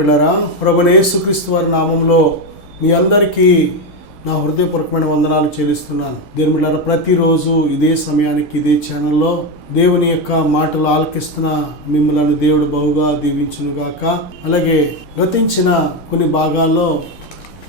బిడ్డారా, ప్రభువైన యేసుక్రీస్తు వారి నామంలో మీ అందరికీ నా హృదయపూర్వకమైన వందనాలు చెల్లిస్తున్నాను. దేవుని బిడ్డారా, ప్రతిరోజు ఇదే సమయానికి ఇదే ఛానల్లో దేవుని యొక్క మాటలు ఆలకిస్తున్న మిమ్మల్ని దేవుడు బహుగా దీవించునుగాక. అలాగే గతించిన కొన్ని భాగాల్లో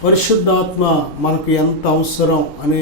పరిశుద్ధాత్మ మనకు ఎంత అవసరం అనే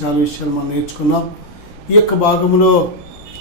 చాలా విషయాలు మనం నేర్చుకున్నాం. ఈ యొక్క భాగంలో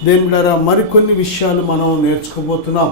దేవుని బిడ్డారా, మరికొన్ని విషయాలు మనం నేర్చుకోబోతున్నాం.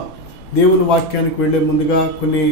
దేవుని వాక్యానికి వెళ్ళే ముందుగా కొన్ని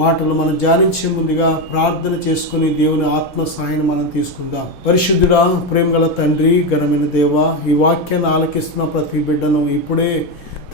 మాటలు మనం ధ్యానించే ముందుగా ప్రార్థన చేసుకుని దేవుని ఆత్మ సహాయాన్ని మనం తీసుకుందాం. పరిశుద్ధుడా, ప్రేమగల తండ్రి, ఘనమైన దేవా, ఈ వాక్యాన్ని ఆలకిస్తున్న ప్రతి బిడ్డను ఇప్పుడే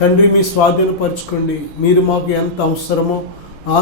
తండ్రి మీ స్వాధీనపరచుకోండి. మీరు మాకు ఎంత అవసరమో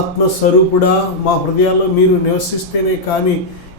ఆత్మస్వరూపుడా, మా హృదయాల్లో మీరు నివసిస్తేనే కానీ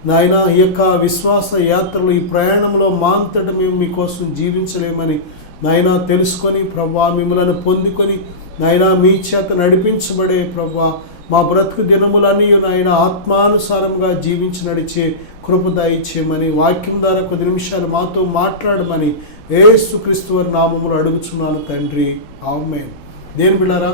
నాయన ఈ యొక్క విశ్వాస యాత్రలో ఈ ప్రయాణంలో మా అంతటా మేము మీకోసం జీవించలేమని నాయన తెలుసుకొని ప్రభా మిమ్మల్ని పొందుకొని నాయన మీ చేత నడిపించబడే ప్రభా మా బ్రతుకు దినములన్నీ నాయన ఆత్మానుసారంగా జీవించి నడిచే కృప దయచేయమని వాక్యం ద్వారా కొద్ది నిమిషాలు మాతో మాట్లాడమని యేసుక్రీస్తు వారి నామములో అడుగుచున్నాను తండ్రి, ఆమేన్. దేని బిడ్డారా,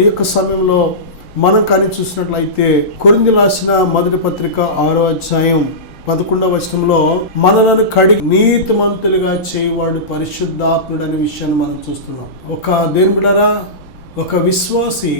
ఈ యొక్క సమయంలో మనం కానీ చూసినట్లయితే కొరింథీయులకు రాసిన మొదటి పత్రిక 6వ అధ్యాయం 11వ వచనంలో మనలను కడిగి నీతిమంతులుగా చేయవాడు పరిశుద్ధాత్ముడు అనే విషయాన్ని మనం చూస్తున్నాం. ఒక దేవుని బిడ్డారా, ఒక విశ్వాసి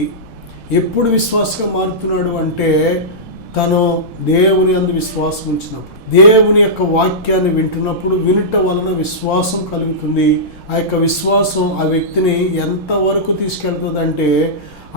ఎప్పుడు విశ్వాసంగా మారుతున్నాడు అంటే తను దేవుని యందు విశ్వాసం ఉంచినప్పుడు, దేవుని యొక్క వాక్యాన్ని వింటున్నప్పుడు వినుట వలన విశ్వాసం కలుగుతుంది. ఆ యొక్క విశ్వాసం ఆ వ్యక్తిని ఎంతవరకు తీసుకెళ్తుందంటే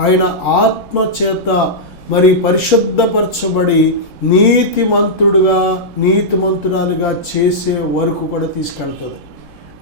ఆయన ఆత్మ చేత మరి పరిశుద్ధపరచబడి నీతిమంతురాలుగా చేసే వరకు కూడా తీసుకెళ్తుంది.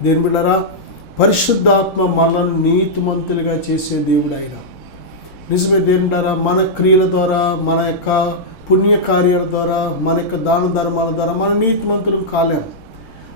దేని బిడ్డారా, పరిశుద్ధాత్మ మనల్ని నీతిమంతులుగా చేసే దేవుడు ఆయన. నిజమే దేని బిడ్డారా, మన క్రియల ద్వారా, మన యొక్క పుణ్య కార్యాల ద్వారా, మన యొక్క దాన ధర్మాల ద్వారా మన నీతిమంతులు కాలేము.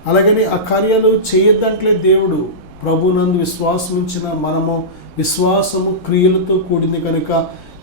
అలాగని ఆ కార్యాలు చేయొద్దంటలే దేవుడు. ప్రభునందు విశ్వాసం ఉంచిన మనము విశ్వాసము క్రియలతో కూడింది కనుక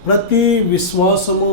ప్రతి విశ్వాసము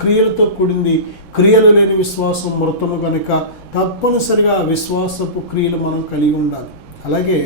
క్రియలతో కూడింది. క్రియలు లేని విశ్వాసం మృతము కనుక తప్పనిసరిగా విశ్వాసపు క్రియలు మనం కలిగి ఉండాలి. అలాగే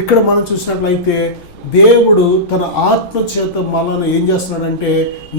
ఇక్కడ మనం చూసినట్లయితే దేవుడు తన ఆత్మ చేత మనల్ని ఏం చేస్తున్నాడంటే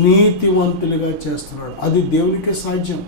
నీతివంతులుగా చేస్తున్నాడు. అది దేవునికే సాధ్యం.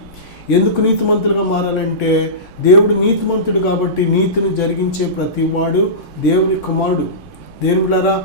ఎందుకు నీతిమంతులుగా మారాలంటే దేవుడు నీతిమంతుడు కాబట్టి నీతిని జరిగించే ప్రతివాడు దేవుని కుమారుడు. దేవుని బిడ్డారా,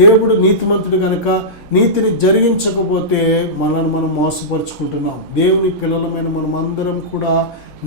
దేవుడు నీతిమంతుడు కనుక నీతిని జరిగించకపోతే మనల్ని మనం మోసపరుచుకుంటున్నాం. దేవుని పిల్లలమైన మనం అందరం కూడా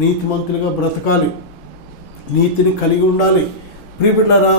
నీతిమంతులుగా బ్రతకాలి, నీతిని కలిగి ఉండాలి. ప్రియ బిడ్డారా,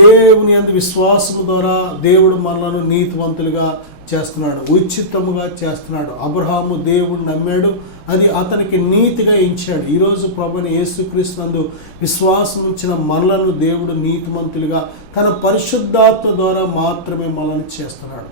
దేవుని యందు విశ్వాసము ద్వారా దేవుడు మనలను నీతివంతులుగా చేస్తున్నాడు, ఉచితముగా చేస్తున్నాడు. అబ్రహాము దేవుడు నమ్మాడు, అది అతనికి నీతిగా ఎంచాడు. ఈరోజు ప్రభువైన యేసుక్రీస్తు నందు విశ్వాసం ఉంచిన మనలను దేవుడు నీతిమంతులుగా తన పరిశుద్ధాత్మ ద్వారా మాత్రమే మనల్ని చేస్తున్నాడు.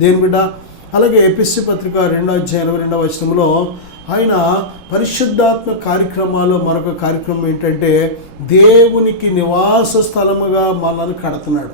దేని బిడ్డ, అలాగే ఎఫెసీ పత్రిక 2వ అధ్యాయం 22వ వచనంలో ఆయన పరిశుద్ధాత్మ కార్యక్రమాల్లో మరొక కార్యక్రమం ఏంటంటే దేవునికి నివాస స్థలముగా మనల్ని కడుతున్నాడు.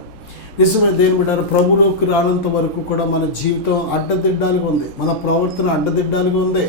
నిజమే దేని బిడ్డారు, ప్రభువులోకి రానంత వరకు కూడా మన జీవితం అడ్డదిడ్డాలుగా ఉంది, మన ప్రవర్తన అడ్డదిడ్డాలుగా ఉంది,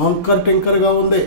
వంకర్ టెంకర్గా ఉంది.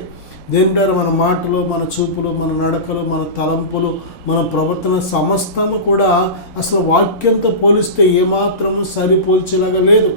దేని బిడ్డారు, మన మాటలు, మన చూపులు, మన నడకలు, మన తలంపులు, మన ప్రవర్తన సమస్తము కూడా అసలు వాక్యంతో పోలిస్తే ఏమాత్రము సరిపోల్చేలాగా లేదు,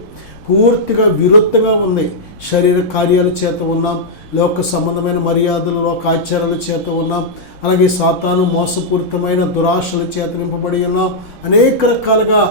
పూర్తిగా విరుద్ధంగా ఉంది. శరీర కార్యాల చేత ఉన్నాం, లోక సంబంధమైన మర్యాదలు, లోక ఆచారాల చేత ఉన్నాం, అలాగే సాతాను మోసపూరితమైన దురాశల చేత నింపబడి ఉన్నాం. అనేక రకాలుగా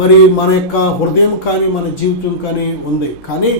మరి మన యొక్క హృదయం కానీ మన జీవితం కానీ ఉంది. కానీ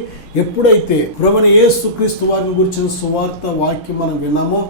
ఎప్పుడైతే ప్రభువైన యేసుక్రీస్తు వారిని గురించిన సువార్త వాక్యం మనం విన్నామో,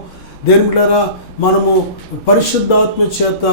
దేని బిడ్డారా, మనము పరిశుద్ధాత్మ చేత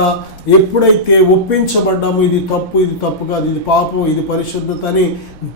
ఎప్పుడైతే ఒప్పించబడ్డామో ఇది తప్పు, ఇది తప్పు కాదు, ఇది పాపం, ఇది పరిశుద్ధత అని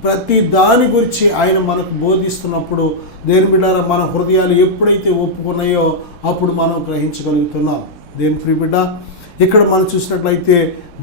ప్రతి దాని గురించి ఆయన మనకు బోధిస్తున్నప్పుడు దేని బిడ్డారా, మన హృదయాలు ఎప్పుడైతే ఒప్పుకున్నాయో అప్పుడు మనం గ్రహించగలుగుతున్నాం. దేని ప్రియ బిడ్డ, ఇక్కడ మనం చూసినట్లయితే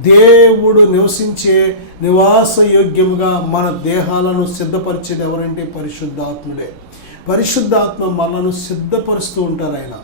దేవుడు నివసించే నివాస యోగ్యముగా మన దేహాలను సిద్ధపరిచేది ఎవరంటే పరిశుద్ధాత్ముడే. పరిశుద్ధాత్మ మనను సిద్ధపరుస్తూ ఉంటారు. ఆయన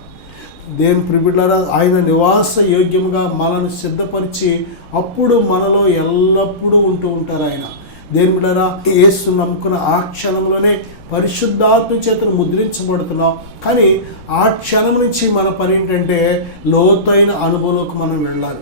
దేవుని ప్రియులారా, ఆయన నివాస యోగ్యముగా మనల్ని సిద్ధపరిచి అప్పుడు మనలో ఎల్లప్పుడూ ఉంటూ ఉంటారు. ఆయన దేవుని బిడ్డలారా, యేసు నమ్ముకున్న ఆ క్షణంలోనే పరిశుద్ధాత్మ చేతను ముద్రించబడుతున్నాం. కానీ ఆ క్షణం నుంచి మన పని ఏంటంటే లోతైన అనుభవంలోకి మనం వెళ్ళాలి,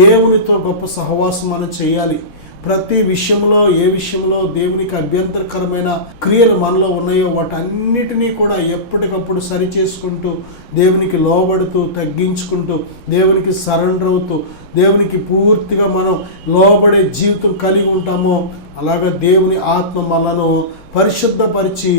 దేవునితో గొప్ప సహవాసం మనం చేయాలి, ప్రతి విషయంలో ఏ విషయంలో దేవునికి అభ్యంతరకరమైన క్రియలు మనలో ఉన్నాయో వాటన్నిటినీ కూడా ఎప్పటికప్పుడు సరిచేసుకుంటూ దేవునికి లోబడుతూ తగ్గించుకుంటూ దేవునికి సరెండర్ అవుతూ దేవునికి పూర్తిగా మనం లోబడే జీవితం కలిగి ఉంటామో అలాగా దేవుని ఆత్మ మనను పరిశుద్ధపరిచి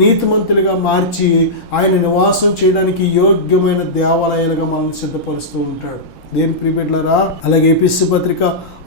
నీతిమంతులుగా మార్చి ఆయన నివాసం చేయడానికి యోగ్యమైన దేవాలయాలుగా మనల్ని సిద్ధపరుస్తూ ఉంటాడు. దేవుని ప్రియబిడ్డలారా, అలాగే ఎఫెసీ పత్రిక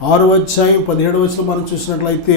6వ అధ్యాయం 17వ వచనం మనం చూసినట్లయితే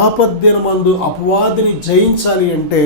ఆపద్దినమందు అపవాదిని జయించాలి అంటే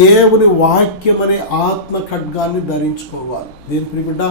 దేవుని వాక్యం అనే ఆత్మ ఖడ్గాన్ని ధరించుకోవాలి. దేవుని ప్రియబిడ్డ,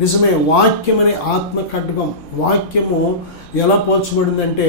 నిజమే, వాక్యం అనే ఆత్మ ఖడ్గం. వాక్యము ఎలా పోల్చబడిందంటే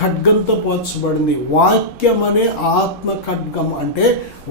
ఖడ్గంతో పోల్చబడింది. వాక్యం అనే ఆత్మ ఖడ్గం అంటే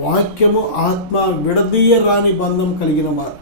వాక్యము ఆత్మ విడదీయరాని బంధం కలిగిన వారు.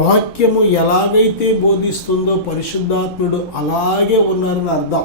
వాక్యము ఎలాగైతే బోధిస్తుందో పరిశుద్ధాత్ముడు అలాగే ఉన్నారని అర్థం.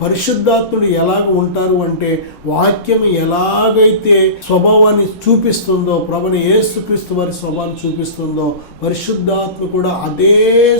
పరిశుద్ధాత్ముడు ఎలాగ ఉంటారు అంటే వాక్యం ఎలాగైతే స్వభావాన్ని చూపిస్తుందో, ప్రభువైన యేసుక్రీస్తు వారి స్వభావాన్ని చూపిస్తుందో పరిశుద్ధాత్మ కూడా అదే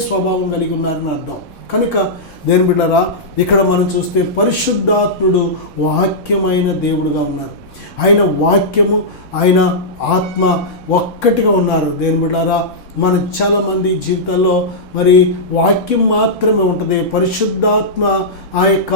స్వభావం కలిగి ఉన్నారని అర్థం. కనుక దేవుని బిడ్డలారా, ఇక్కడ మనం చూస్తే పరిశుద్ధాత్ముడు వాక్యమైన దేవుడుగా ఉన్నారు. ఆయన వాక్యము ఆయన ఆత్మ ఒక్కటిగా ఉన్నారు. దేవుని బిడ్డలారా, మన చాలామంది జీవితాల్లో మరి వాక్యం మాత్రమే ఉంటుంది. పరిశుద్ధాత్మ ఆ యొక్క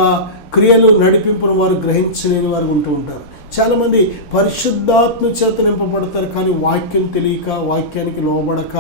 క్రియలు నడిపింపును వారు గ్రహించలేని వారు ఉంటూ ఉంటారు. చాలామంది పరిశుద్ధాత్మ చేత నింపబడతారు, కానీ వాక్యం తెలియక వాక్యానికి లోబడక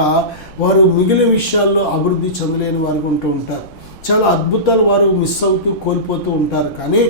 వారు మిగిలిన విషయాల్లో అభివృద్ధి చెందలేని వారు ఉంటూ ఉంటారు. చాలా అద్భుతాలు వారు మిస్ అవుతూ కోల్పోతూ ఉంటారు. కానీ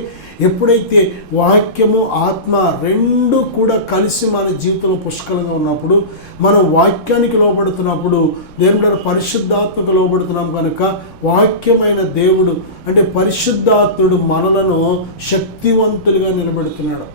ఎప్పుడైతే వాక్యము ఆత్మ రెండు కూడా కలిసి మన జీవితంలో పుష్కలంగా ఉన్నప్పుడు, మనం వాక్యానికి లోబడుతున్నప్పుడు దేవుడు పరిశుద్ధాత్మకు లోబడుతున్నాం కనుక వాక్యమైన దేవుడు అంటే పరిశుద్ధాత్ముడు మనలను శక్తివంతులుగా నిలబెడుతున్నాడు.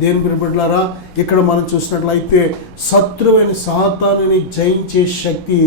దేవుని బిడ్డలారా, ఇక్కడ మనం చూసినట్లయితే శత్రువైన సాతానుని జయించే శక్తి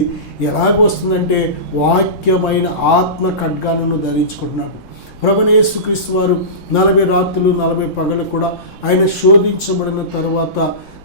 ఎలాగ వస్తుందంటే వాక్యమైన ఆత్మ ఖడ్గాలను ధరించుకుంటున్నాడు. ప్రభువైన యేసుక్రీస్తు వారు 40 రాత్రులు 40 పగలు కూడా ఆయన శోధించబడిన తర్వాత,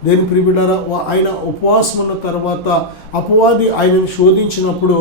దేని ప్రియబిడ్డలారా, ఆయన ఉపవాసం ఉన్న తర్వాత అపవాది ఆయనను శోధించినప్పుడు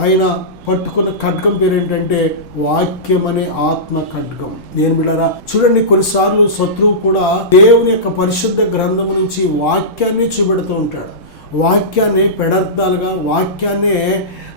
ఆయన పట్టుకున్న ఖడ్గం పేరు ఏంటంటే వాక్యం అనే ఆత్మ ఖడ్గం. దేని బిడ్డలారా, చూడండి, కొన్నిసార్లు శత్రువు కూడా దేవుని యొక్క పరిశుద్ధ గ్రంథం నుంచి వాక్యాన్ని చూపెడుతూ ఉంటాడు. వాక్యాన్ని పెడర్థాలుగా, వాక్యాన్నే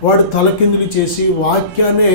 వాడు తలకిందులు చేసి, వాక్యాన్నే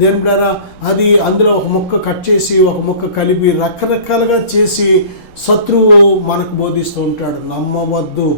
దేని బిడ్డలారా అది అందులో ఒక ముక్క కట్ చేసి ఒక ముక్క కలిపి రకరకాలుగా చేసి శత్రువు మనకు బోధిస్తూ ఉంటాడు. నమ్మవద్దు.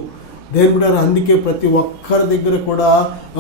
దేని బిడ్డలారా, అందుకే ప్రతి ఒక్కరి దగ్గర కూడా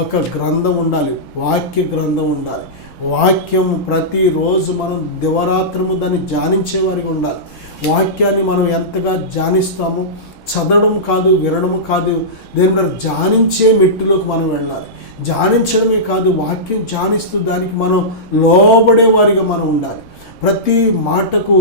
ఒక గ్రంథం ఉండాలి, వాక్య గ్రంథం ఉండాలి. వాక్యం ప్రతిరోజు మనం దివరాత్రము దాన్ని ధ్యానించేవారికి ఉండాలి. వాక్యాన్ని మనం ఎంతగా ధ్యానిస్తామో, చదవడం కాదు, వినడం కాదు, దేని ధ్యానించే మెట్టులోకి మనం వెళ్ళాలి. ధ్యానించడమే కాదు, వాక్యం ధ్యానిస్తూ దానికి మనం లోబడే వారిగా మనం ఉండాలి. ప్రతి మాటకు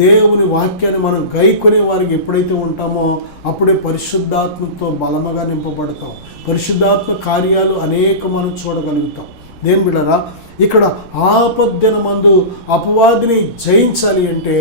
దేవుని వాక్యాన్ని మనం గైకొనే వారికి ఎప్పుడైతే ఉంటామో అప్పుడే పరిశుద్ధాత్మతో బలముగా నింపబడతాం. పరిశుద్ధాత్మ కార్యాలు అనేక మనం చూడగలుగుతాం. దేని బిడ్డలారా, ఇక్కడ ఆపద్దినమందు అపవాదిని జయించాలి అంటే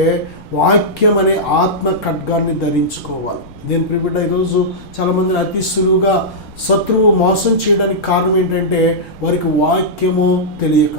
వాక్యం అనే ఆత్మ ఖడ్గాన్ని ధరించుకోవాలి. దేని ప్రియబిడ్డ, ఈరోజు చాలామందిని అతి సులువుగా శత్రువు మోసం చేయడానికి కారణం ఏంటంటే వారికి వాక్యము తెలియక,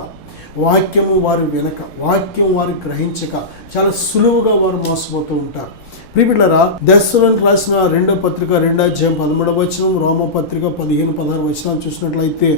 వాక్యము వారు వినక, వాక్యం వారు గ్రహించక చాలా సులువుగా వారు మోసపోతూ ఉంటారు. ప్రియబిడ్డలారా, దెస్సలోనికి రాసిన 2వ పత్రిక 2వ అధ్యాయం 13వ వచనం, రోమపత్రిక 15-16 వచనాలు చూసినట్లయితే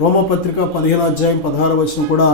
రోమపత్రిక 15వ అధ్యాయం 16వ వచనం కూడా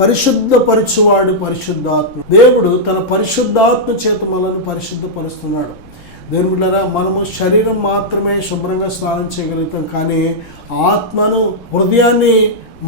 పరిశుద్ధపరచువాడు పరిశుద్ధాత్మ. దేవుడు తన పరిశుద్ధాత్మ చేత మనల్ని పరిశుద్ధపరుస్తున్నాడు. దేవుని బిడ్డలారా, మనము శరీరం మాత్రమే శుభ్రంగా స్నానం చేయగలుగుతాం, కానీ ఆత్మను, హృదయాన్ని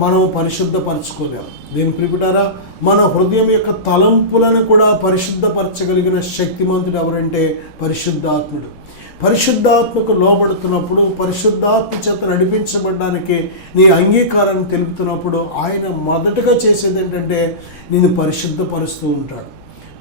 మనం పరిశుద్ధపరచుకోలేము. దీని ప్రియబిడ్డలారా, మన హృదయం యొక్క తలంపులను కూడా పరిశుద్ధపరచగలిగిన శక్తిమంతుడు ఎవరంటే పరిశుద్ధాత్ముడు. పరిశుద్ధాత్మకు లోబడుతున్నప్పుడు, పరిశుద్ధాత్మ చేత నడిపించబడడానికి నీ అంగీకారాన్ని తెలుపుతున్నప్పుడు ఆయన మొదటగా చేసేది ఏంటంటే నిన్ను పరిశుద్ధపరుస్తూ ఉంటాడు.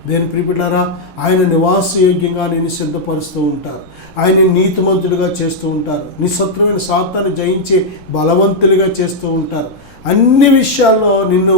దేని ప్రియబిడ్డలారా, ఆయన నివాసయోగ్యంగా నిన్ను సిద్ధపరుస్తూ ఉంటారు. ఆయన నీతిమంతుడిగా చేస్తూ ఉంటారు. నీ శత్రువైన సాతాను జయించి బలవంతులుగా చేస్తూ ఉంటారు. అన్ని విషయాల్లో నిన్ను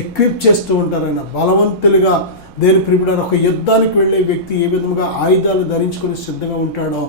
ఎక్విప్ చేస్తూ ఉంటారు. ఆయన బలవంతులుగా. దేని ప్రియబిడ్డలారా, ఒక యుద్ధానికి వెళ్ళే వ్యక్తి ఏ విధంగా ఆయుధాలు ధరించుకొని సిద్ధంగా ఉంటాడో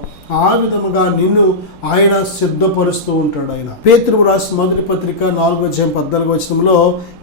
ఆ విధముగా నిన్ను ఆయన సిద్ధపరుస్తూ ఉంటాడు. ఆయన పేతురు రాసిన మొదటి పత్రిక 4వ అధ్యాయం 14వ వచనంలో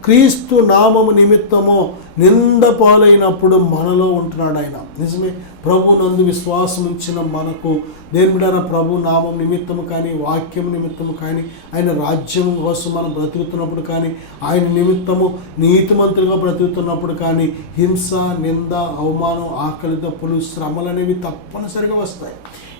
క్రీస్తు నామము నిమిత్తము నింద పాలైనప్పుడు మనలో ఉంటున్నాడు ఆయన. నిజమే, ప్రభు నందు విశ్వాసం ఉంచిన మనకు దేని బిడ్డారా, ప్రభు నామం నిమిత్తము కానీ, వాక్యం నిమిత్తము కానీ, ఆయన రాజ్యం కోసం మనం బ్రతుకుతున్నప్పుడు కానీ, ఆయన నిమిత్తము నీతిమంతులుగా బ్రతుకుతున్నప్పుడు కానీ, హింస, నింద, అవమానం, ఆకలి దప్పులు, శ్రమలు అనేవి తప్పనిసరిగా వస్తాయి.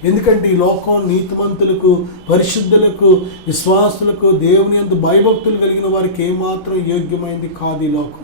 ఎందుకంటే ఈ లోకం నీతిమంతులకు, పరిశుద్ధులకు, విశ్వాసులకు, దేవుని యందు భయభక్తులు కలిగిన వారికి ఏమాత్రం యోగ్యమైంది కాదు ఈ లోకం.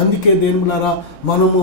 అందుకే దేవులారా, మనము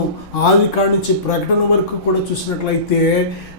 ఆది కాడి నుంచి ప్రకటన వరకు కూడా చూసినట్లయితే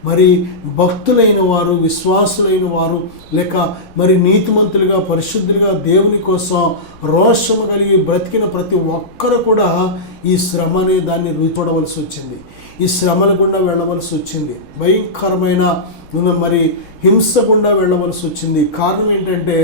మరి భక్తులైన వారు, విశ్వాసులైన వారు, లేక మరి నీతిమంతులుగా, పరిశుద్ధులుగా, దేవుని కోసం రోషము కలిగి బ్రతికిన ప్రతి ఒక్కరు కూడా ఈ శ్రమ అనే దాన్ని రుచి వచ్చింది. ఈ శ్రమల గుండా వెళ్ళవలసి వచ్చింది. భయంకరమైన మరి హింస గుండా వెళ్ళవలసి వచ్చింది. కారణం ఏంటంటే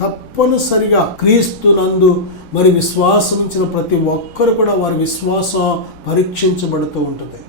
తప్పనిసరిగా క్రీస్తు నందు మరి విశ్వాసం ఇచ్చిన ప్రతి ఒక్కరు కూడా వారి విశ్వాసం పరీక్షించబడుతూ ఉంటుంది,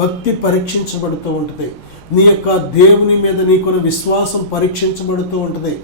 భక్తి పరీక్షించబడుతూ ఉంటుంది, నీ యొక్క దేవుని మీద నీకున్న విశ్వాసం పరీక్షించబడుతూ ఉంటుంది.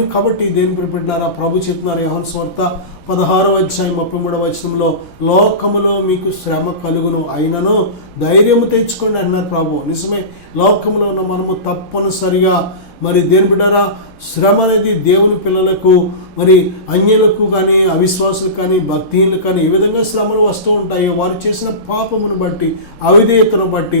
కాబట్టి దేవుని బిడ్డలారా, ప్రభు చెప్తున్నారు యోహాను సువార్త 16:33 లోకములో మీకు శ్రమ కలుగును, అయినను ధైర్యము తెచ్చుకోండి అన్నారు ప్రభు. నిజమే, లోకములో ఉన్న మనము తప్పనిసరిగా మరి దేవుని బిడ్డలారా, శ్రమ అనేది దేవుని పిల్లలకు, మరి అన్యులకు కానీ, అవిశ్వాసులకు కానీ, భక్తిహీనులకు కానీ ఏ విధంగా శ్రమలు వస్తూ ఉంటాయో, వారు చేసిన పాపమును బట్టి, అవిధేయతను బట్టి,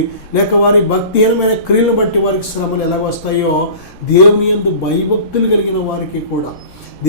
లేక వారి భక్తిహీనమైన క్రియలను బట్టి వారికి శ్రమలు ఎలా వస్తాయో, దేవుని యందు భయభక్తులు కలిగిన వారికి కూడా,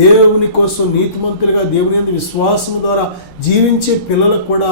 దేవుని కోసం నీతిమంతులుగా దేవుని యందు విశ్వాసం ద్వారా జీవించే పిల్లలకు కూడా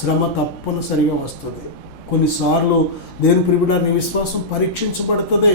శ్రమ తప్పనిసరిగా వస్తుంది. కొన్నిసార్లు దేవుని ప్రియుడా, నీ విశ్వాసం పరీక్షించబడుతుంది,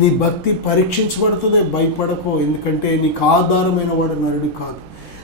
నీ భక్తి పరీక్షించబడుతుంది. భయపడకో, ఎందుకంటే నీకు ఆధారమైన వాడు నరుడు కాదు.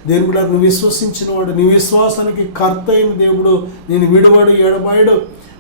దేవుని బిడ్డ, నువ్వు విశ్వసించిన వాడు, నీ విశ్వాసానికి కర్త అయిన దేవుడు నేను విడువాడు, ఎడబాయడు.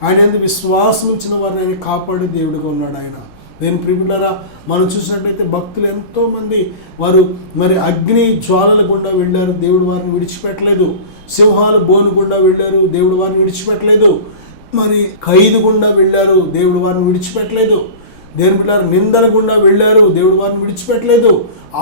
ఆయన యందు విశ్వాసం ఇచ్చిన వారిని ఆయన కాపాడే దేవుడిగా ఉన్నాడు ఆయన. దేవుని ప్రియులారా, మనం చూసినట్లయితే భక్తులు ఎంతోమంది వారు మరి అగ్ని జ్వాలల గుండా వెళ్ళారు, దేవుడు వారిని విడిచిపెట్టలేదు. సింహాలు బోను గుండా వెళ్ళారు, దేవుడు వారిని విడిచిపెట్టలేదు. మరి ఖైదు గుండా వెళ్ళారు, దేవుడు వారిని విడిచిపెట్టలేదు. దేవుని బిడ్డలారా, నిందల గుండా వెళ్ళారు, దేవుడు వారిని విడిచిపెట్టలేదు.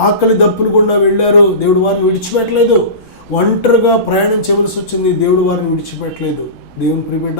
ఆకలి దప్పులు గుండా వెళ్ళారు, దేవుడు వారిని విడిచిపెట్టలేదు. ఒంటరిగా ప్రయాణం చేయవలసి వచ్చింది, దేవుడు వారిని విడిచిపెట్టలేదు. దేవుని ప్రియబిడ్డ,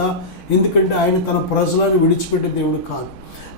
ఎందుకంటే ఆయన తన ప్రజలను విడిచిపెట్టే దేవుడు కాదు.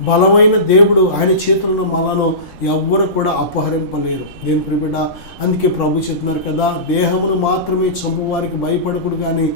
బలమైన దేవుడు, ఆయన చేతులను మనను ఎవ్వరు కూడా అపహరింపలేరు. దేవుని ప్రియబిడ్డ, అందుకే ప్రభు చెప్తున్నారు కదా, దేహమును మాత్రమే చంపువారికి భయపడకుడు కానీ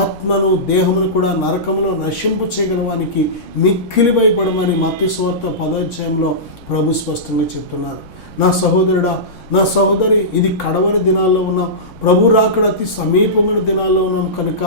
ఆత్మను, దేహమును కూడా నరకములో నశింపు చేయగలవానికి మిక్కిలి భయపడమని మత్తయి సువార్త 10వ ప్రభు స్పష్టంగా చెప్తున్నారు. నా సహోదరుడా, నా సహోదరి, ఇది కడవరి దినాల్లో ఉన్నాం, ప్రభు రాకడ అతి సమీపమైన దినాల్లో ఉన్నాం కనుక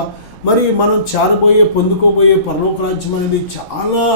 మరి మనం పొందుకోబోయే పరలోక రాజ్యం అనేది చాలా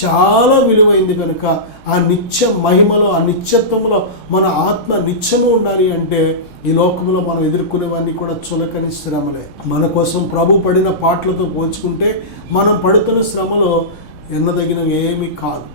చాలా విలువైంది కనుక ఆ నిత్య మహిమలో, ఆ నిత్యత్వంలో మన ఆత్మ నిత్యము ఉండాలి అంటే ఈ లోకంలో మనం ఎదుర్కొనేవన్నీ కూడా చులకని శ్రమలే. మన కోసం ప్రభు పడిన పాటలతో పోల్చుకుంటే మనం పడుతున్న శ్రమలో ఎన్నదగినవి ఏమీ కాదు.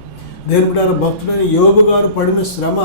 దేవుని బిడ్డలారా, భక్తుడైన యోబు గారు పడిన శ్రమ,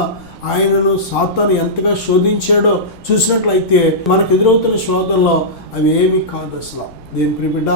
ఆయనను సాతాను ఎంతగా శోధించాడో చూసినట్లయితే మనకు ఎదురవుతున్న శోధనలో అవి ఏమీ కాదు అసలు. దేవుని ప్రియబిడ్డ,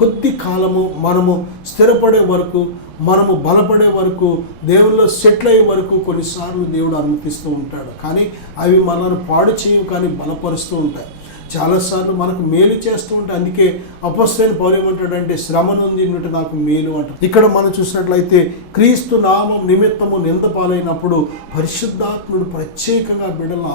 కొద్ది కాలము మనము స్థిరపడే వరకు, మనము బలపడే వరకు, దేవుల్లో సెటిల్ అయ్యే వరకు కొన్నిసార్లు దేవుడు అనుమతిస్తూ ఉంటాడు. కానీ అవి మనల్ని పాడు చేయవు, కానీ బలపరుస్తూ ఉంటాయి. చాలాసార్లు మనకు మేలు చేస్తూ ఉంటాయి. అందుకే అపొస్తలుడైన పౌలు ఏమంటాడంటే, శ్రమ నొందినట్టు నాకు మేలు అంటాడు. ఇక్కడ మనం చూసినట్లయితే క్రీస్తు నామం నిమిత్తము నింద పాలైనప్పుడు పరిశుద్ధాత్ముడు ప్రత్యేకంగా బిడ్డలను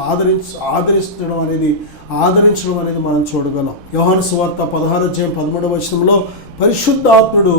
ఆదరించడం అనేది మనం చూడగలం. యోహాను సువార్త 16:13 పరిశుద్ధాత్ముడు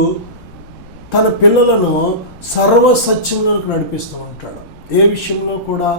తన పిల్లలను సర్వసత్యంలోకి నడిపిస్తూ ఉంటాడు. ఏ విషయంలో కూడా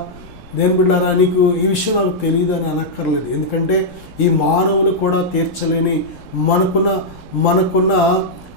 దేవుని బిడ్డలారా, నీకు ఈ విషయం నాకు తెలియదు అని అనక్కర్లేదు. ఎందుకంటే ఈ మానవులు కూడా తీర్చలేని మనకున్న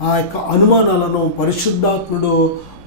ఆ యొక్క అనుమానాలను పరిశుద్ధాత్ముడు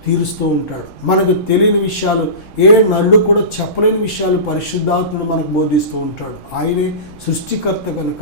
తీరుస్తూ ఉంటాడు. మనకు తెలియని విషయాలు, ఏ నరుడు కూడా చెప్పలేని విషయాలు పరిశుద్ధాత్ముడు మనకు బోధిస్తూ ఉంటాడు. ఆయనే సృష్టికర్త కనుక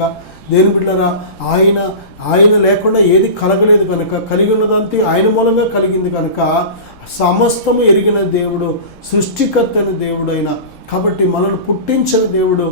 దేవుని బిడ్డలారా, ఆయన లేకుండా ఏది కలగలేదు కనుక, కలిగి ఉన్నదంతా ఆయన మూలంగా కలిగింది కనుక సమస్తము ఎరిగిన దేవుడు, సృష్టికర్త అయిన దేవుడైన కాబట్టి మనల్ని పుట్టించిన దేవుడు,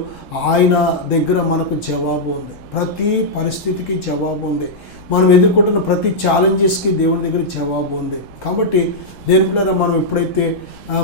ఆయన దగ్గర మనకు జవాబు ఉంది. ప్రతి పరిస్థితికి జవాబు ఉంది. మనం ఎదుర్కొంటున్న ప్రతి ఛాలెంజెస్కి దేవుని దగ్గర జవాబు ఉంది. కాబట్టి దేవుని బిడ్డలారా, మనం ఎప్పుడైతే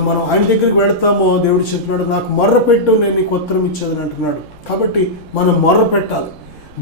మనం ఆయన దగ్గరికి వెళతామో, దేవుడు చెప్తున్నాడు, నాకు మొర్ర పెట్టు, నేను నీకు ఉత్తరం ఇచ్చేదని అంటున్నాడు. కాబట్టి మనం మొర్ర పెట్టాలి.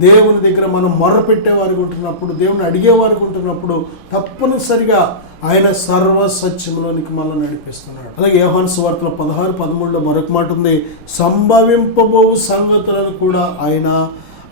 దేవుని దగ్గర మనం మొర్ర పెట్టేవారికి ఉంటున్నప్పుడు, దేవుని అడిగేవారికి ఉంటున్నప్పుడు తప్పనిసరిగా ఆయన సర్వ సత్యంలోనికి మనల్ని నడిపిస్తున్నాడు. అలాగే యోహాను సువార్తలో 16:13 మరొక మాట ఉంది, సంభవింపబో సంగతులను కూడా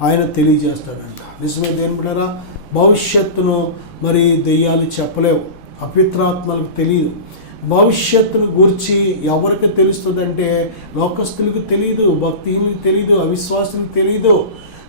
ఆయన తెలియజేస్తాడంట. నిజమే దేని బిడ్డలారా, భవిష్యత్తును మరి దెయ్యాలు చెప్పలేవు, అపవిత్రాత్మలకు తెలియదు. భవిష్యత్తును గురించి ఎవరికి తెలుస్తుందంటే లోకస్తులకు తెలియదు, భక్తిహీనులకు తెలియదు, అవిశ్వాసులకు తెలియదు.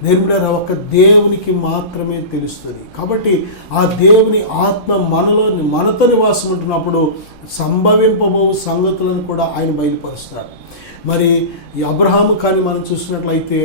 దేవుడు ఒక దేవునికి మాత్రమే తెలుస్తుంది. కాబట్టి ఆ దేవుని ఆత్మ మనతో నివాసం ఉంటున్నప్పుడు సంభవింపబో సంగతులను కూడా ఆయన బయలుపరుస్తాడు. మరి ఈ అబ్రహాము కానీ మనం చూసినట్లయితే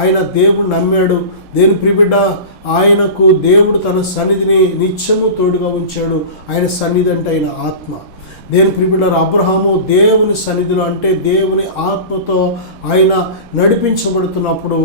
ఆయన దేవుడు నమ్మాడు. దేవుని ప్రియబిడ్డ, ఆయనకు దేవుడు తన సన్నిధిని నిత్యము తోడుగా ఉంచాడు. ఆయన సన్నిధి అంటే ఆయన ఆత్మ. దేవుని ప్రియబిడ్డలారా, అబ్రహాము దేవుని సన్నిధిలో అంటే దేవుని ఆత్మతో ఆయన నడిపించబడుతున్నప్పుడు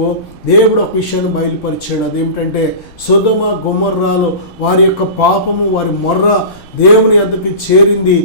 దేవుడు ఒక విషయాన్ని బయలుపరిచాడు. అదేమిటంటే సొదొమ గొమొర్రాలో వారి యొక్క పాపము, వారి మొర్ర దేవుని వద్దకు చేరింది.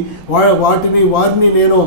వారిని నేను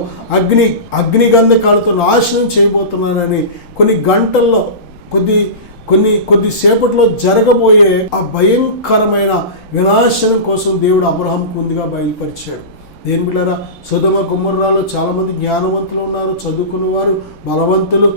అగ్నిగంధకాలతో నాశనం చేయబోతున్నానని కొన్ని గంటల్లో కొద్దిసేపట్లో జరగబోయే ఆ భయంకరమైన వినాశనం కోసం దేవుడు అబ్రహాంకు ముందుగా బయలుపరిచాడు. దేని బిడ్డలారా, సొదొమ గొమొర్రాలో చాలామంది జ్ఞానవంతులు ఉన్నారు, చదువుకున్నవారు, బలవంతులు,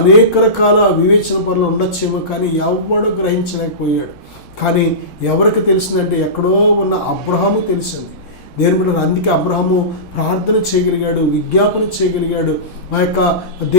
అనేక రకాల వివేచన పనులు ఉండొచ్చేమో, కానీ ఎవడు గ్రహించలేకపోయాడు. కానీ ఎవరికి తెలిసిందంటే ఎక్కడో ఉన్న అబ్రహాము తెలిసింది. దేని బిడ్డలారా, అందుకే అబ్రహాము ప్రార్థన చేయగలిగాడు, విజ్ఞాపన చేయగలిగాడు. ఆ యొక్క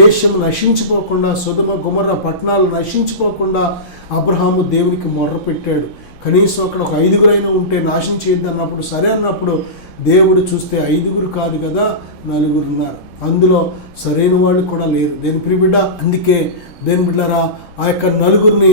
దేశం నశించిపోకుండా, సొదొమ గొమొర్రా పట్టణాలు నశించిపోకుండా అబ్రహాము దేవునికి మొర్ర పెట్టాడు. కనీసం అక్కడ ఒక 5 ఉంటే నాశనం చేయొద్దు అన్నప్పుడు, సరే అన్నప్పుడు దేవుడు చూస్తే 5 కాదు కదా, 4 ఉన్నారు. అందులో సరైన వాళ్ళు కూడా లేరు. దేని ప్రియబిడ్డ, అందుకే దేని బిడ్డలారా, ఆ యొక్క 4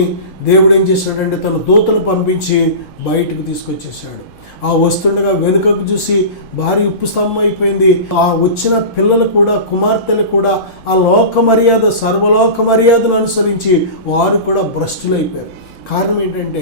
దేవుడు ఏం చేశాడంటే తన దూతను పంపించి బయటకు తీసుకొచ్చేసాడు. ఆ వస్తుండగా వెనుకకు చూసి భార్య ఉప్పు స్తంభం అయిపోయింది. ఆ వచ్చిన పిల్లలు కూడా, కుమార్తెలు కూడా ఆ లోక మర్యాద, సర్వలోక మర్యాదను అనుసరించి వారు కూడా భ్రష్టులైపోయారు. కారణం ఏంటంటే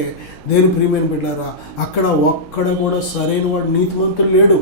దేని ప్రియమైన బిడ్డలారా, అక్కడ ఒక్కడ కూడా సరైన వాడు నీతిమంతుడు లేడు.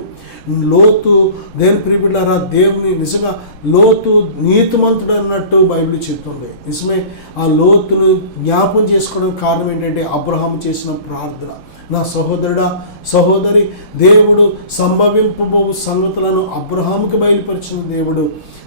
లోతు దేని ప్రియ బిడ్డలారా, దేవుని నిజంగా లోతు నీతిమంతుడు అన్నట్టు బైబిల్ చెప్తుంది. నిజమే. ఆ లోతును జ్ఞాపం చేసుకోవడానికి కారణం ఏంటంటే అబ్రహాము చేసిన ప్రార్థన. నా సహోదరుడా, సహోదరి, దేవుడు సంభవింపబో సంగతులను అబ్రహాముకి బయలుపరిచిన దేవుడు.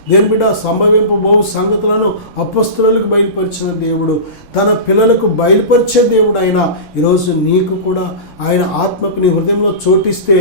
దేని బిడ్డ, సంభవింపబో సంగతులను అపొస్తలులకు బయలుపరిచిన దేవుడు, తన పిల్లలకు బయలుపరిచే దేవుడు ఆయన. ఈరోజు నీకు కూడా ఆయన ఆత్మకు నీ హృదయంలో చోటిస్తే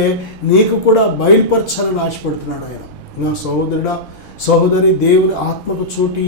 నీకు కూడా బయలుపరచాలని ఆశపడుతున్నాడు ఆయన. నా సహోదరుడా, సహోదరి, దేవుని ఆత్మకు చోటి,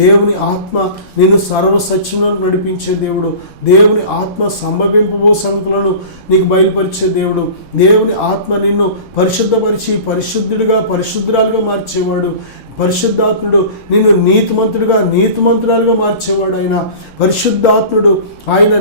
దేవుని ఆత్మ నిన్ను సర్వసత్యంలో నడిపించే దేవుడు, దేవుని ఆత్మ సంభవింపబో సంగతులను నీకు బయలుపరిచే దేవుడు, దేవుని ఆత్మ నిన్ను పరిశుద్ధపరిచి పరిశుద్ధురాలుగా మార్చేవాడు, పరిశుద్ధాత్ముడు నిన్ను నీతిమంతురాలుగా మార్చేవాడు ఆయన. పరిశుద్ధాత్ముడు ఆయన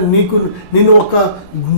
నిన్ను ఒక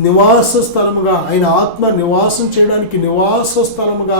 నివాస స్థలముగా, ఆయన ఆత్మ నివాసం చేయడానికి నివాస స్థలముగా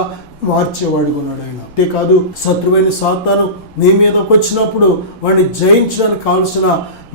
మార్చేవాడు ఉన్నాడు ఆయన. అంతేకాదు, శత్రువైన సాతాను నీ మీదకి వచ్చినప్పుడు వాడిని జయించడానికి కావలసిన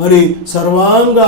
మరి సర్వాంగ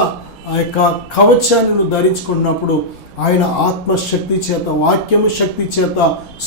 ఆ యొక్క కవచాన్ని నువ్వు ధరించుకున్నప్పుడు ఆయన ఆత్మశక్తి చేత, వాక్యము శక్తి చేత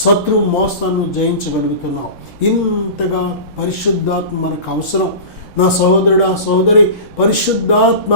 శత్రు మోసాన్ని జయించగలుగుతున్నావు. ఇంతగా పరిశుద్ధాత్మ మనకు అవసరం. నా సహోదరుడా, సహోదరి, పరిశుద్ధాత్మ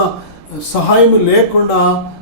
సహాయం లేకుండా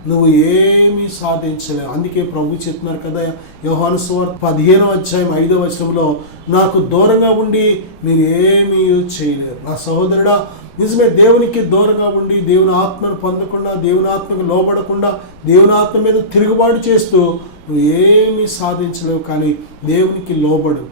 నువ్వు ఏమీ సాధించలేవు. అందుకే ప్రభు చెప్తున్నారు కదా, యోహాను సువార్త 15:5 నాకు దూరంగా ఉండి మీరు ఏమీ చేయలేరు. నా సహోదరుడా, నిజమే, దేవునికి దూరంగా ఉండి దేవుని ఆత్మను పొందకుండా, దేవుని ఆత్మకు లోబడకుండా, దేవుని ఆత్మ మీద తిరుగుబాటు చేస్తూ నువ్వు ఏమీ సాధించలేవు. కానీ దేవునికి లోబడు,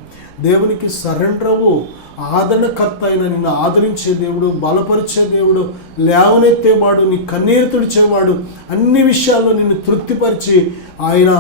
దేవునికి సరెండర్ అవ్వు. ఆదరణకర్త అయిన నిన్ను ఆదరించే దేవుడు, బలపరిచే దేవుడు, లేవనెత్తేవాడు, నీ కన్నీరు తుడిచేవాడు, అన్ని విషయాల్లో నిన్ను తృప్తిపరిచి ఆయన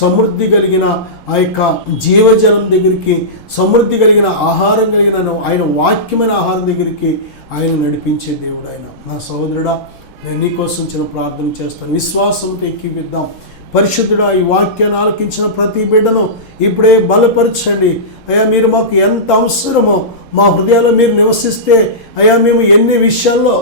సమృద్ధి కలిగిన ఆ యొక్క జీవజలం దగ్గరికి, సమృద్ధి కలిగిన ఆహారం కలిగిన ఆయన వాక్యమైన ఆహారం దగ్గరికి ఆయన నడిపించే దేవుడు ఆయన. నా సహోదరుడా, నేను నీకోసం చిన్న ప్రార్థన చేస్తాను. విశ్వాసంతో ఎక్కిపిద్దాం. పరిశుద్ధుడా, ఈ వాక్యాన్ని ఆలకించిన ప్రతి బిడ్డను ఇప్పుడే బలపరచండి అయ్యా. మీరు మాకు ఎంత అవసరమో మా హృదయాల్లో మీరు నివసిస్తే అయ్యా మేము ఎన్ని విషయాల్లో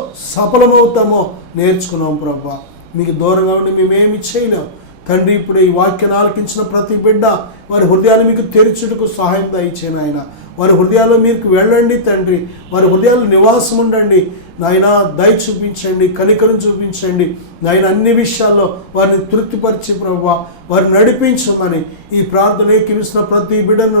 సఫలమవుతామో నేర్చుకున్నాం ప్రభా. మీకు దూరంగా ఉండి మేమేమి చేయలేం. తండ్రి ఇప్పుడు ఈ వాక్యాన్ని ఆలకించిన ప్రతి బిడ్డ వారి హృదయాలు మీకు తెరచుటకు సహాయం దయచేయండి ఆయన. వారి హృదయాల్లో మీకు వెళ్ళండి తండ్రి, వారి హృదయాల్లో నివాసం ఉండండి నాయన. దయ చూపించండి, కనికరం చూపించండి నాయన. అన్ని విషయాల్లో వారిని తృప్తిపరిచి ప్రభువా వారిని నడిపించమని ఈ ప్రార్థన ఏకీవిస్తున్న ప్రతి బిడ్డను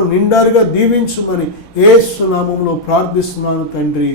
నిండారుగా దీవించమని యేసు నామములో ప్రార్థిస్తున్నాను తండ్రి.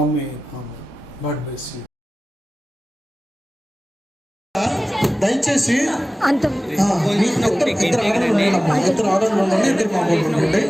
Amen. Amen. God bless you. దయచేసి ఇద్దరు ఆడవాళ్ళు ఉండండి, ఇద్దరు మగవాళ్ళు ఉండండి,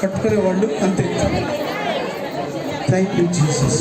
కట్టుకునే వాళ్ళు అంతే. Thank you Jesus.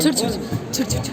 చూడు చూడు చూడు చూడు.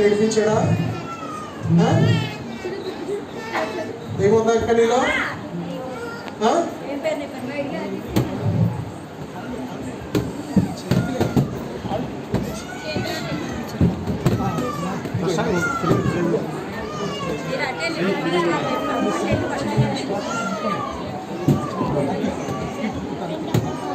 నడిపించాడా? ఏముందా ఇంకా నీలో?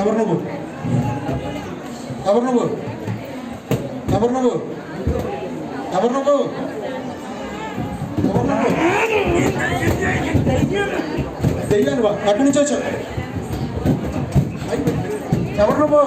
ఎవరు నువ్వు? ఎవరు నువ్వు? ఎవరు నువ్వు? ఎవరు నువ్వు? ఎవరు నువ్వు? దెయ్యాను బా, అక్కడి నుంచి వచ్చావు. ఎవరు నువ్వు?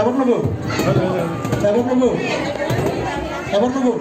ఎవరు నువ్వు? ఎవరు నువ్వు? ఎవరు నువ్వు?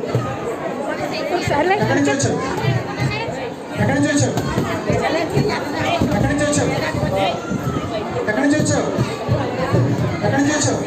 ఎక్కడి నుంచి వచ్చావు? ఎక్కడి నుంచి వచ్చావు? ఎక్కడి నుంచి వచ్చావు? ఎక్కడి నుంచి వచ్చావు? ఎక్కడి నుంచి వచ్చావు?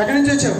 ఎక్కడి నుంచి వచ్చావు?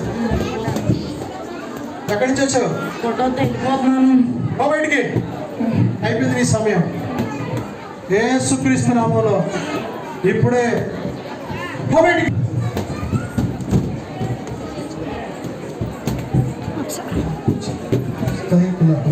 ఎక్కడి నుంచి వచ్చావు? బయటికి అయిపోయింది నీ సమయం. యేసుక్రీస్తు నామములో ఇప్పుడే బయటికి.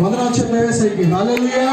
వందనాలు చెప్పేసరికి హల్లెలూయా.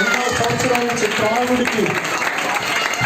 ఎన్నో సంవత్సరాల నుంచి త్రాగుడికి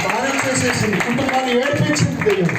భారం చేసేసింది, కుటుంబాన్ని ఏడిపించింది దెయ్యం.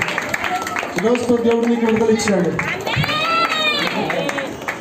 ఈరోజుతో దేవుడు నీకు విడుదల ఇచ్చాడు.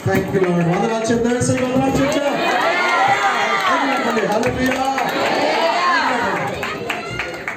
Thank you Lord. వందనాలు చెప్పేసరికి వందనాలు చెప్పా. హల్లెలూయా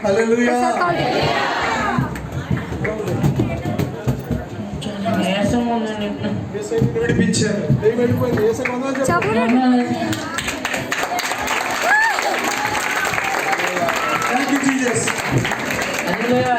హల్లెలూయా. విడిపించారు, వెళ్ళిపోయింది. Thank you Jesus. హల్లెలూయా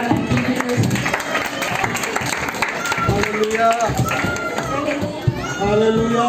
హల్లెలూయా.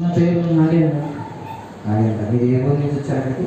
నా పేరు నాగేంద్ర. మీరు ఏ ఊరు నుంచి వచ్చారంటే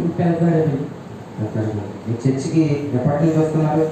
మీ చర్చికి ఎప్పటి నుంచి వస్తున్నారు?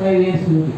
5 years నుంచి.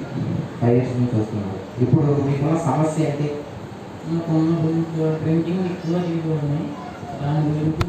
5 years నుంచి వస్తున్నారు. ఇప్పుడు మీకున్న సమస్య ఏంటి? ప్రింటింగ్ ఎక్కువ తీసుకోవాలి, దాని గురించి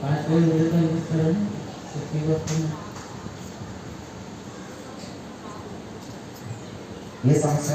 పాస్పోర్ట్ ఇస్తారని ఏ సమస్య?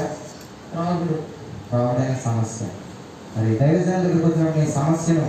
రావడైన సమస్య. మరి దైవజనుల దగ్గరికి వచ్చినప్పుడు ఈ సమస్యను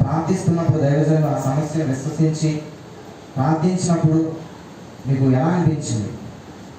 ప్రార్థిస్తున్నప్పుడు దైవజనులు ఆ సమస్యను విశ్వసించి ప్రార్థించినప్పుడు మీకు ఎలా అనిపించింది?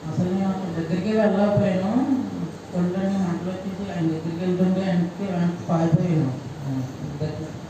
అసలు నేను దగ్గరికి వెళ్ళకపోయాను. ఒళ్ళని మంటలు వచ్చేసి ఆయన దగ్గరికి వెళ్తుంటే ఆయనకి పారిపోయాను.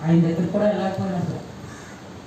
ఆయన దగ్గరికి కూడా వెళ్ళకపోయాను అసలు.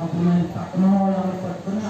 అప్పుడు నేను పక్కన వాళ్ళు పట్టుకుని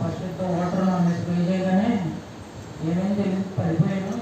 ఫస్ట్ వాటర్ స్ప్రే చేయగానే ఏమేమి తెలియదు పడిపోయాను.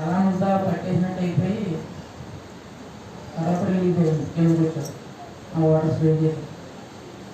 అలా అంతా పట్టేసినట్టు అయిపోయి తర్వాత రిలీజ్ అయ్యింది కిందకి వచ్చారు ఆ వాటర్ స్ప్రే చేసి.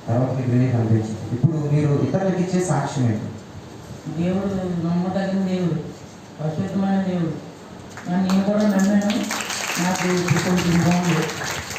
తర్వాత మీకు రిలీఫ్ అనిపించింది. ఇప్పుడు మీరు ఇతరులకు ఇచ్చే సాక్ష్యం ఏంటి? దేవుడు నమ్మదగిన దేవుడు, పరిశుద్ధమైన దేవుడు. నేను కూడా నమ్మాను. నాకు కొంచెం బాగుంది.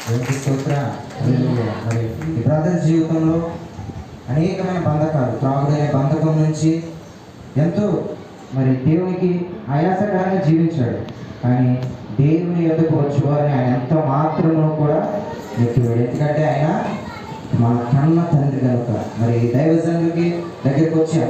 దేవునికి స్తోత్రం. హల్లెలూయా. మరి ఈ బ్రదర్ జీవితంలో అనేకమైన బంధకాలు, త్రాగుడనే బంధకం నుంచి ఎంతో మరి దేవునికి ఆయాసకరంగా జీవించాడు. కానీ దేవుని యొద్దకు వచ్చేవారిని ఆయన ఎంత మాత్రము కూడా ఎక్కివాడు. ఎందుకంటే ఆయన మా కన్న తండ్రి కనుక. మరి దైవజనుడికి దగ్గరికి వచ్చి ఆ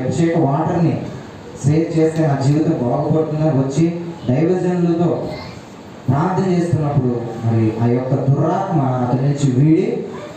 అభిషేక వాటర్ని సేవ్ చేస్తే నా జీవితం బాగుపడుతుందని వచ్చి దైవజనులతో ప్రార్థన చేస్తున్నప్పుడు మరి ఆ యొక్క దురాత్మ అతని నుంచి వీడి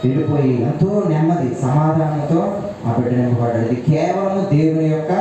వెళ్ళిపోయి ఎంతో నెమ్మది సమాధానంతో ఆ బిడ్డ నింపబడ్డాడు. ఇది కేవలం దేవుని యొక్క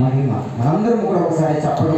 మహిమ. మనందరం కూడా ఒకసారి చెప్పడం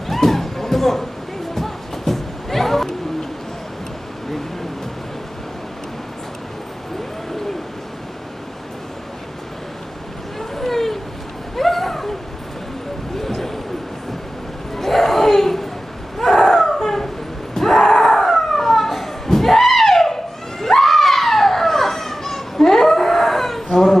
ఎవరు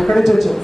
ఎక్కడి నుంచి వచ్చావు?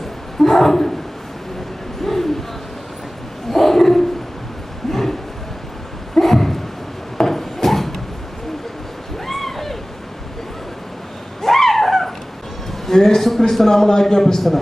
యేసుక్రీస్తు నామమున ఆజ్ఞాపిస్తున్నా.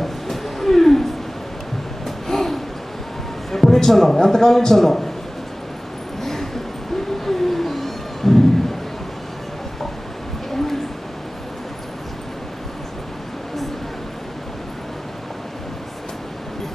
ఎప్పటి నుంచి ఉన్నావు? ఎంతకాలం నుంచి ఉన్నావు?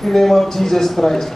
In the name of Jesus Christ.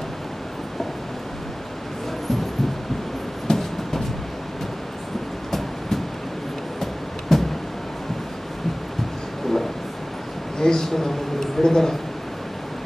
విడుదల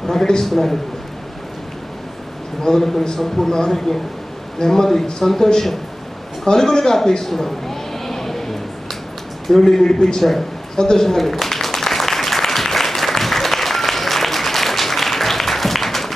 ప్రకటిస్తున్నాను. మొదలుకొని సంపూర్ణ ఆరోగ్యం, నెమ్మది, సంతోషం కలుగులుగా అర్పిస్తున్నాను. దేవుడిని విడిపించాడు. సంతోషంగా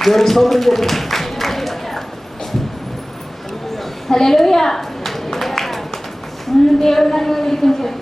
దేవుని స్తోత్రం చెప్పండి. హల్లెలూయా. దేవుడు నన్ను విడిపించాడు.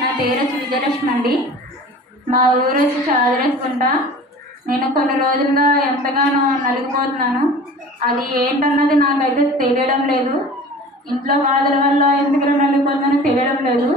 నా పేరు విజయలక్ష్మి అండి. మా ఊరు వచ్చి చాదరేసుకుంట. నేను కొన్ని రోజులుగా ఎంతగానో నలిగిపోతున్నాను. అది ఏంటన్నది నాకైతే తెలియడం లేదు. ఇంట్లో బాధల వల్ల ఎంతగానో నలిగిపోతున్నానో తెలియడం లేదు.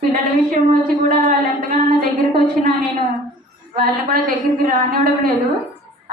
పిల్లల విషయం వచ్చి కూడా వాళ్ళు ఎంతగానో నా దగ్గరికి వచ్చినా నేను వాళ్ళని కూడా దగ్గరికి రానివ్వడం లేదు.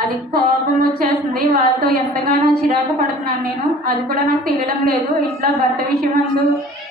అది కోపం వచ్చేస్తుంది. వాళ్ళతో ఎంతగానో చిరాకు పడుతున్నాను నేను. అది కూడా నాకు తెలియడం లేదు. ఇంట్లో భర్త విషయమందు,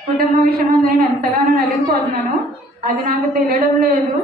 కుటుంబ విషయమందు నేను ఎంతగానో నలిగిపోతున్నాను. అది నాకు తెలియడం లేదు.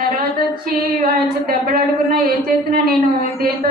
తర్వాత వచ్చి వాళ్ళు దెబ్బలు అడుగున్నా ఏం చేసినా నేను దేంతో